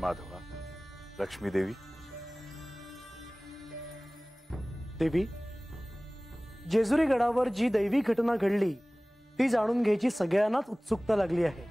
माधवा, लक्ष्मी देवी. देवी, जेजुरी गडावर जी दैवी घटना घडली ती जाणून घ्यायची सगळ्यांनाच उत्सुकता लागली आहे.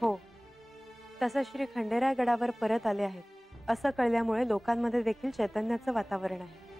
हो, तसं श्री खंडेराय गडावर परत आले आहेत असं कळल्यामुळे लोकांमध्ये देखील चैतन्याचं वातावरण आहे.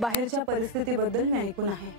बाहेरच्या परिस्थितीबद्दल मी ऐकून आहे.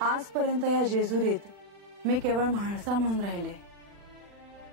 आजपर्यंत या जेजुरीत मी केवळ म्हाळसा म्हणून राहिले.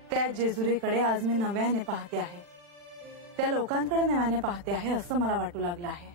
त्या जेजुरीकडे आज मी नव्याने पाहते आहे. त्या लोकांकडे नव्याने पाहते आहे असं मला वाटू लागलं आहे.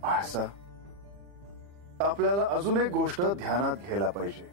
म्हाळसा, आपल्याला अजून एक गोष्ट ध्यानात घ्यायला पाहिजे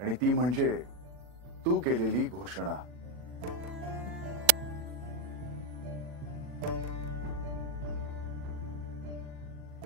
आणि ती म्हणजे तू केलेली घोषणा.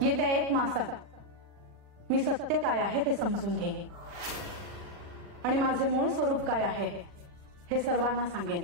येत्या 1 मासात मी सत्य काय आहे ते समजून घेईन आणि माझे मूळ स्वरूप काय आहे हे सर्वांना सांगेन.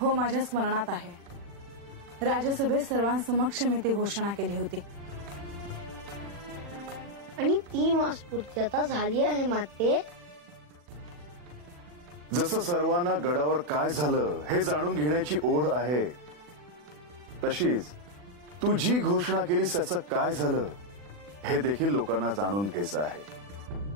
हो, माझ्या स्मरणात आहे. राज्यसभेत सर्वांसमक्ष मी ती घोषणा केली होती. आणि 3 मास पूर्तता झाली आहे माते. जसं सर्वांना गडावर काय झालं हे जाणून घेण्याची ओढ आहे, तशीच तू जी घोषणा केलीस त्याचं काय झालं हे देखील लोकांना जाणून घ्यायचं आहे.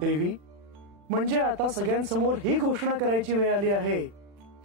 देवी, म्हणजे आता सगळ्यांसमोर ही घोषणा करायची वेळ आली आहे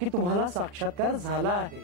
की तुम्हाला साक्षात्कार झाला आहे.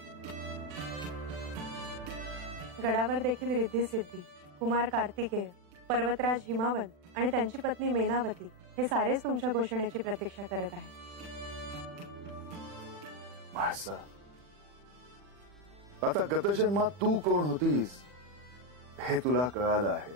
गडावर देखील रिद्धी सिद्धी, कुमार कार्तिकेय, पर्वतराज हिमावत आणि त्यांची पत्नी मेनावती हे सारेच तुमच्या घोषणेची प्रतीक्षा करत आहेत. म्हाळसा, आता गतजन्मात तू कोण होतीस हे तुला कळालं आहे.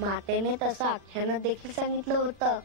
मातेने तसं आख्यानं देखील सांगितलं होतं.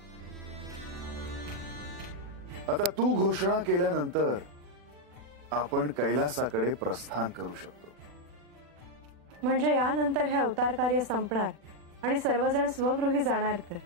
आता तू घोषणा केल्यानंतर आपण कैलासाकडे प्रस्थान करू शकतो. म्हणजे यानंतर हे अवतार कार्य संपणार आणि सर्वजण स्वगृही जाणार. तर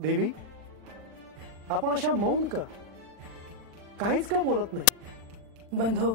देवी, आपण अशा मौन का? काहीच का बोलत नाही? बंधू,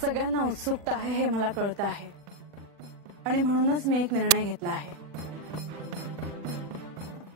सगळ्यांना उत्सुकता आहे हे मला कळतं आहे आणि म्हणूनच मी एक निर्णय घेतला आहे.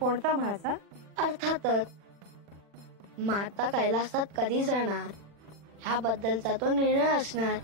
कोणता म्हाळसा? अर्थातच माता कैलासात कधी जाणार ह्याबद्दलचा तो निर्णय असणार.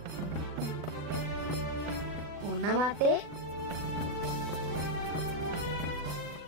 हो ना माते?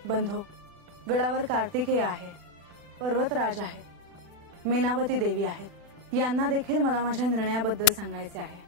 बंधू, गडावर कार्तिकेय आहे, पर्वतराज आहे, मेनावती देवी आहे. यांना देखील मला माझ्या निर्णयाबद्दल सांगायचे आहे.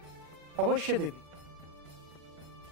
अवश्य देवी.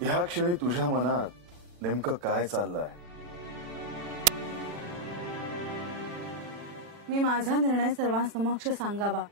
ह्या क्षणी तुझ्या मनात नेमकं काय चाललं आहे? मी माझा निर्णय सर्वांसमक्ष सांगावा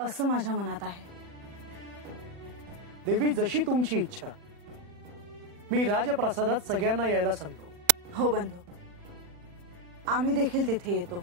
असं माझ्या मनात आहे. देवी, जशी तुमची इच्छा. मी राजप्रासादात सगळ्यांना यायला सांगतो. हो बंधू, आम्ही देखील तिथे येतो.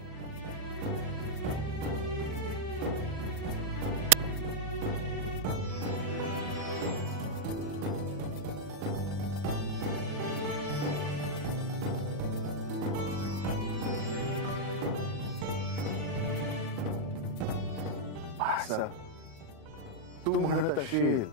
तू म्हणत असेल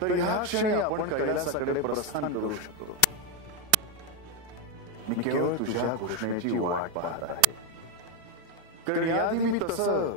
तर ह्या क्षणी आपण कैलासाकडे प्रस्थान करू शकतो. मी केवळ तुझ्या घोषणेची वाट पाहत आहे, कारण याआधी मी तसं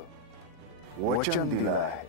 वचन दिलं आहे.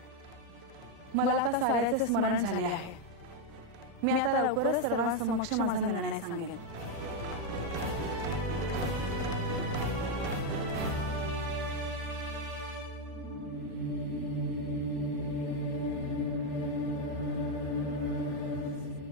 मला आता साऱ्याचे स्मरण झाले आहे. मी आता लवकरच सर्वांसमक्ष माझा निर्णय सांगेन.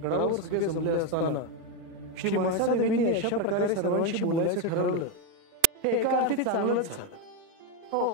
गडावर सगळे जमले असताना श्री म्हाळसा देवींनी अशा प्रकारे सर्वांशी बोलायचं ठरवलं. हे एका अर्थी चांगलंच झालं. हो,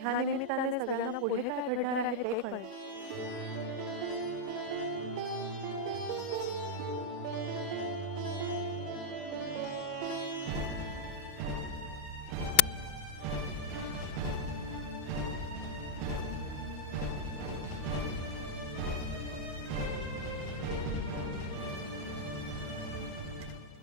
ह्या निमित्ताने सगळ्यांना पुढे काय घडणार आहे ते कळेल.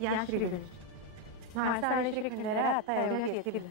या श्रीगणेश. म्हाळसा आणि श्री खंडेराय आता एवढ्यात येतील.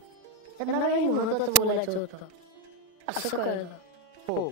त्यांना काही महत्वाचं बोलायचं होतं असं कळलं. हो.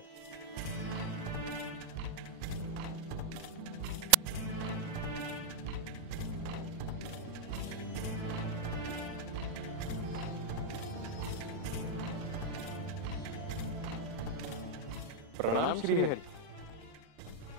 प्रणाम श्री हरी.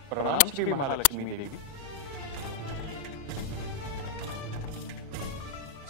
प्रणाम श्री महालक्ष्मी देवी.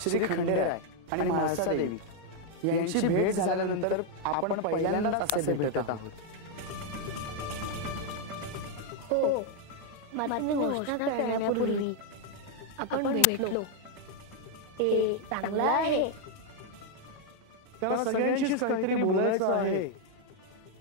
श्री खंडेराय आणि म्हाळसा देवी यांची भेट झाल्यानंतर आपण पहिल्यांदाच असे भेटत आहोत. हो, माझी घोषणा करण्यापूर्वी आपण भेटलो ते चांगलं आहे. त्याला सगळ्यांशीच काहीतरी बोलायचं आहे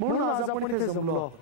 म्हणून आज आपण इथे जमलो आहोत.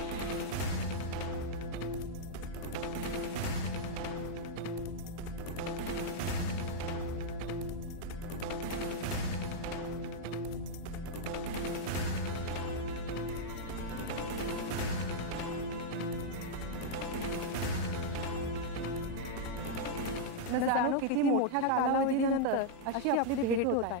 न जाणो किती मोठ्या कालावधीनंतर अशी आपली भेट होत आहे.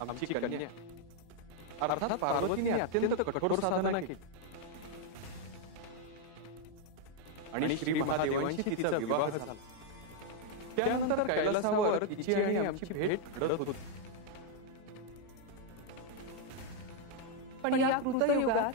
आमची कन्या अर्थात पार्वतीने अत्यंत कठोर साधना केली आणि श्री महादेवांशी तिचा विवाह झाला. त्यानंतर कैलासावर तिची आणि आमची भेट घडत होती. पण या कृतयुगात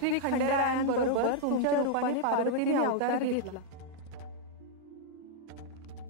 श्री खंडेरायांबरोबर तुमच्या रूपाने पार्वतीने अवतार घेतला.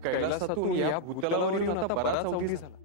कैलासातून या भूतलावर येऊन आता बराच अवधी झाला.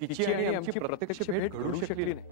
तिची आणि आमची प्रत्यक्ष भेट घडू शकली नाही.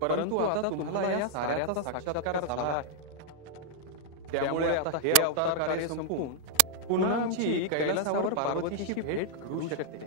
परंतु आता तुम्हाला या साऱ्याचा साक्षात्कार झाला आहे. त्यामुळे आता हे अवतार कार्य संपून पुन्हा आमची कैलासावर पार्वतीशी भेट घडू शकते.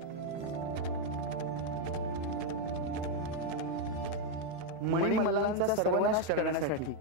मणिमल्लांचा सर्वनाश करण्यासाठी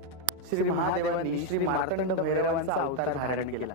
श्री महादेवांनी श्री मार्तंड भैरवांचा अवतार धारण केला.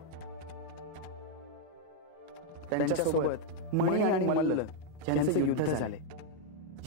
त्यांच्यासोबत मणी आणि मल्ल यांचे युद्ध झाले.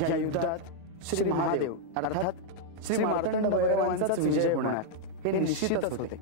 या युद्धात श्री महादेव अर्थात श्री मार्तंड भैरवांचाच विजय होणार हे निश्चितच होते.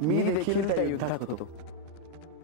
मी देखील त्या युद्धात होतो.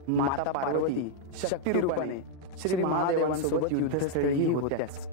माता पार्वती शक्ती रूपाने श्री महादेवांसोबत युद्धस्थळीही होत्याच.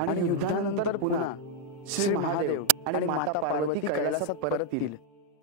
आणि युद्धानंतर पुन्हा श्री महादेव आणि माता पार्वती कैलासात परत येईल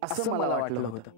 असं मला वाटलं होतं.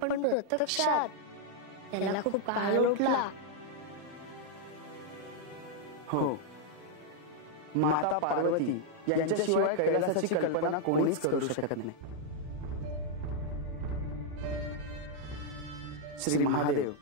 पण प्रत्यक्षात त्याला खूप काळ लोटला. हो, माता पार्वती यांच्याशिवाय कैलासाची कल्पना कोणीच करू शकत नाही. श्री महादेव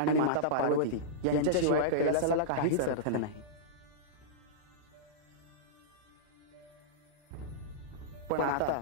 आणि माता पार्वती यांच्याशिवाय कैलासाला काहीच अर्थ नाही. पण आता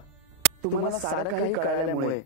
तुम्हाला सारं काही कळल्यामुळे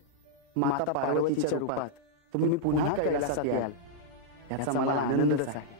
माता पार्वतीच्या रूपात तुम्ही पुन्हा कैलासात याल याचा मला आनंदच आहे.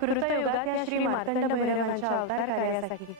कृतयुगात या श्री मार्तंड भैरवांच्या अवतार कार्यासाठी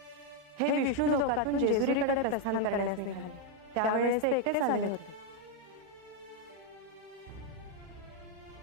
हे विष्णू लोकातून जेजुरीकडे प्रस्थान करण्यास निघाले. त्यावेळेस ते एकटेच आले होते.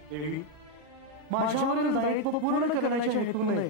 देवी, माझ्यावरील दायित्व पूर्ण करण्याच्या हेतूने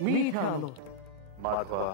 मी इथे आलो. माधवा,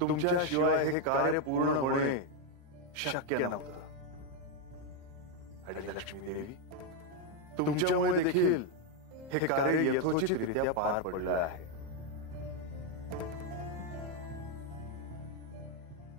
तुमच्याशिवाय हे कार्य पूर्ण होणे शक्य नव्हतं. आणि लक्ष्मी देवी, तुमच्यामुळे देखील हे कार्य यथोचितरित्या पार पडलं आहे.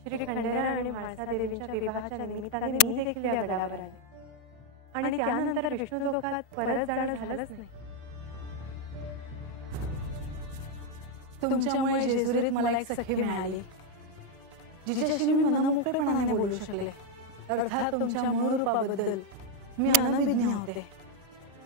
श्री खंडेराय आणि म्हाळसा देवींच्या विवाहाच्या निमित्ताने मी देखील या गडावर आले. आणि त्यानंतर विष्णू लोकात परत जाणं झालंच नाही. तुमच्यामुळे जेजुरीत मला एक सखी मिळाली, जिच्याशी मी मनमोकळेपणाने बोलू शकले. अर्थात तुमच्या मूळ रूपाबद्दल मी अनभिज्ञ होते.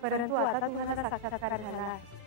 परंतु आता तुम्हाला साक्षात्कार झाला आहे.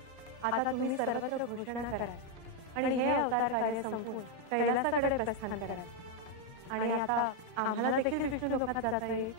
आता तुम्ही सर्वत्र घोषणा करा आणि हे अवतार कार्य संपून कैलासाकडे प्रस्थान करा. आणि आता आम्हाला देखील विष्णू लोकात जाता येईल.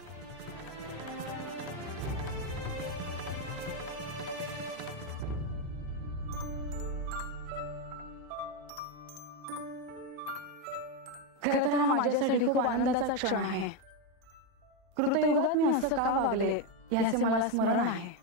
खरं तर हा माझ्यासाठी खूप आनंदाचा क्षण आहे. कृतयुगात मी असं का वागले याचे मला स्मरण आहे.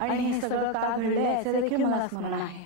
आणि हे सगळं का घडले याचे देखील मला स्मरण आहे.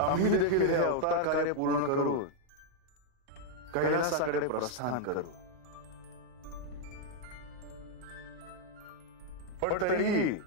आम्ही देखील हे अवतार कार्य पूर्ण करून कैलासाकडे प्रस्थान करू. पण तरी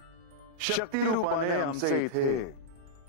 शक्ती रूपाने आमचे इथे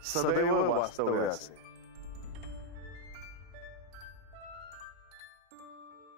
सदैव वास्तव्य असे.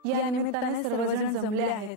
या निमित्ताने सर्वजण जमले आहेत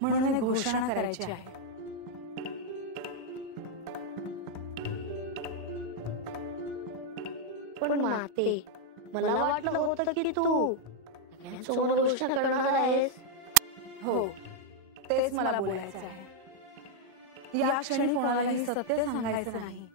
म्हणून एक घोषणा करायची आहे. पण माते, मला वाटलं होतं की तू समोर घोषणा करणार आहेस. हो, तेच मला बोलायचं आहे. या क्षणी कोणालाही सत्य सांगायचं नाही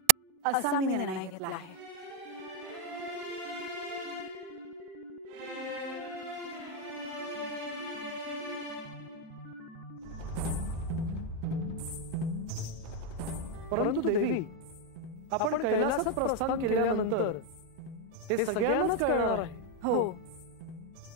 असा मी निर्णय घेतला आहे. परंतु देवी, आपण कैलासात प्रस्थान केल्यानंतर ते सगळ्यांनाच कळणार आहे. हो,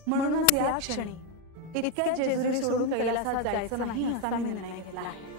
म्हणूनच या क्षणी इतक्या जेजुरी सोडून कैलासात जायचं नाही असा मी निर्णय घेतला आहे.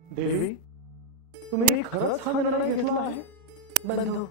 देवी, तुम्ही खरंच हा निर्णय घेतला आहे? बंधू,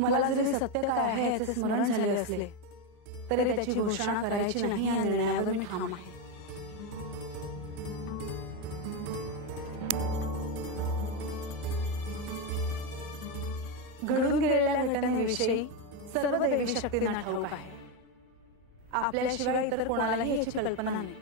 मला जरी सत्य काय आहे याचे स्मरण झाले असले तरी त्याची घोषणा करायची नाही या निर्णयावर मी ठाम आहे. घडून गेलेल्या घटनेविषयी सर्व दैवी शक्तींना ठाऊक आहे. आपल्याशिवाय इतर कोणालाही याची कल्पना नाही.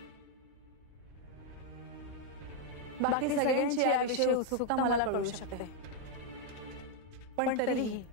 बाकी सगळ्यांची याविषयी उत्सुकता मला कळू शकते. पण तरीही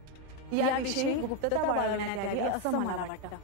याविषयी गुप्तता बाळगण्यात यावी असं मला वाटतं.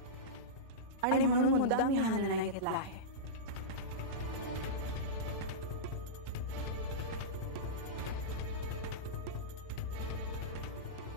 आणि म्हणून मुद्दाम मी हा निर्णय घेतला आहे.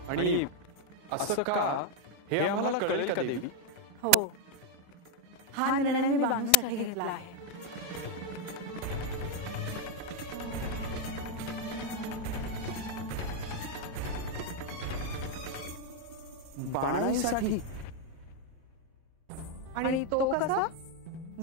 आणि असं का हे आम्हाला कळेल का देवी? हो, हा निर्णय मी बांधण्यासाठी घेतला आहे. बाणाईसाठी? आणि तो कसा?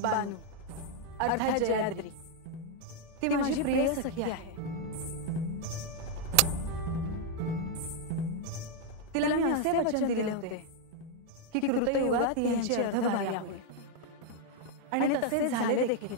बानू अर्थात जयाद्री, ती माझी प्रिय सखी आहे. तिला मी असे वचन दिले होते की कृतयुगात ती यांची अर्धभार्या होईल. आणि तसे झाले देखील.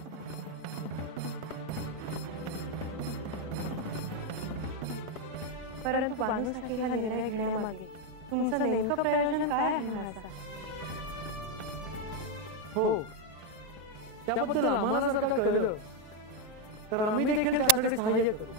परंतु बानूसाठी हा निर्णय घेण्यामागे तुमचं नेमकं प्रयोजन काय आहे महाराज? हो, त्याबद्दल आम्हाला जर का कळलं तर आम्ही देखील त्यासाठी सहाय्य करू.